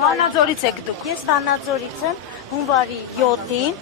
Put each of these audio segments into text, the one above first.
Վանաձորից եք դուք։ Ես Վանաձորից եմ, հունվարի 7-ին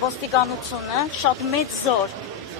ոստիկանությունը շատ մեծ զոր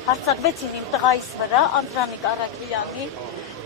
հարձակվեցին իմ տղայիս վրա, Անդրանիկ Արաքելյանի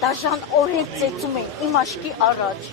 դաժան օրենք ծեծում էին իմ աշկի առաջ։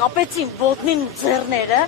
Կապեցին ոտնին ու ձեռները,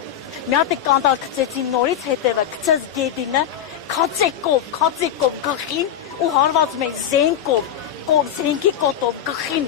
մի հատ կանդալ գցեցին նորից, հետևը գցեց գետինը, քացեկով գխին ու հարվածում էին զենքով, զենքի կոտով գխին,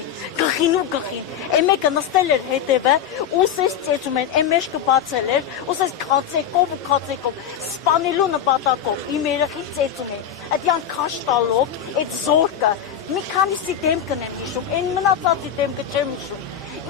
Այն մեկը նստել էր հետևը, ուսես ծեծում են, այն մեջքը բացել էր, ուսես քացեկով, սպանելու նպատակով իմ երեխին ծեծում են։ Այդ յան քաշ տալով, այդ զորքը, մի քանիսի դեմքն եմ հիշում, այն մնացածի դեմքը չեմ հիշում։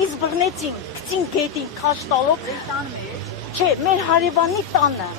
Իսկ բռնեցին, գցին գետին քաշ տալով, չէ, մեր հարևանի տանը։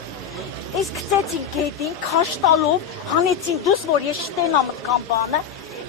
Իսկ գցեցին գետին քաշ տալով, հանեցին դուս, որ ես շտենամ ըտքան բանը,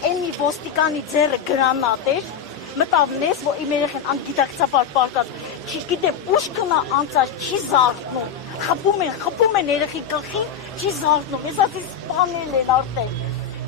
այն մի ոստիկանի ձեռը գրանատ էր, մտավ նես, որ իմ երեխեն անգիտակցաբար պարկած, չգիտեմ, ուշ կնա անցած, չի զարթնում, խփում են երեխի գլխին, չի զարթնում, ես ասի սպանել են արդեն,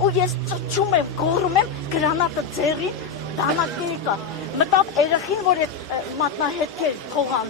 ու ես ծրճում եմ, գոռում եմ, գրանատը ձեռին, դանակների կա, մտավ երեխին, որ այդ մատնահետքեր թողան,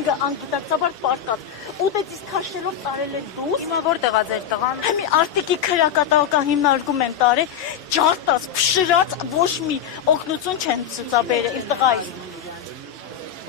ինքը անգիտակցաբար պարկած, ու դեծից քաշելով տարել են դուս։ Հիմա որտեղ է ձեր տղան։ Մի արտիկի քրակատաղական հիմնարկում են տարել, ջարտած, փշրած, ոչ մի օգնություն չեն ցուցաբերել իր տղային։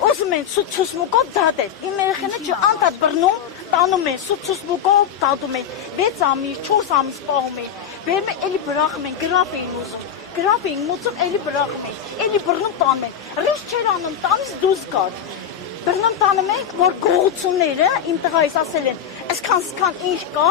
Ուզում են սուտ ցուսմուկով դատել, իմ երեխեքը անդադ բռնում, տանում են, սուտ ցուսմուկով դատում են, 6 ամիս, 4 ամիս պահում են, բերում են, էլի բրախում են, գրաֆ էին ուզում, գրաֆ էին մուծում, էլի բրախում են, էլի բռնում տանում են, ռիշ չեր անում, տանից դուս կար։ Բռնում տանում ենք, որ գողությունները իմ տղայիս ասել են, այսքան ինչ կա,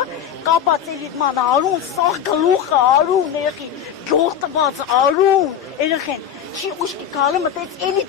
կապած էլիտման արուն, սաղ գլուխը արուն, երեխին, գող տված արուն, երեխին, չի ուշքի գալը մտեց, էլի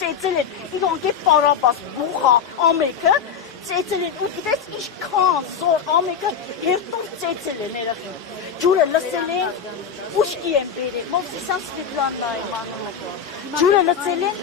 ծեծել են, իրանք է պարապաս, բուխա, ամեկը, ծեծել են, ու գիտես ինչքան զոր ամեկը հերտով ծեծել են երեխին, ջուրը լսել են, ուշքի են բերել, Մովսիսյան Սվետլանա եմ անում, ջուրը լսել են,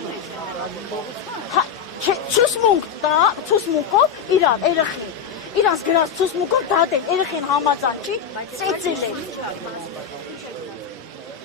ցուսմունքով իրան, երեխին, իրանց գրած ցուսմունքով դատել, երեխին համաձայն չի, ծեծել են։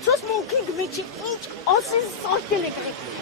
Ցուսմունքի գմիջի ինչ ասին սարկել եք,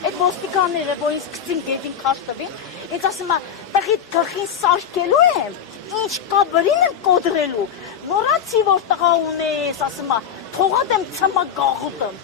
այդ ոստիկանները, որ ինձ գցին գետին քաշ տվին, ինձ ասում է, տղիդ գլխին սարկելու եմ, ինչ կա բրին եմ կոդրելու, մոռացի, որ տղա ունես, ասում է, թողած եմ ցմա գաղուտեմ։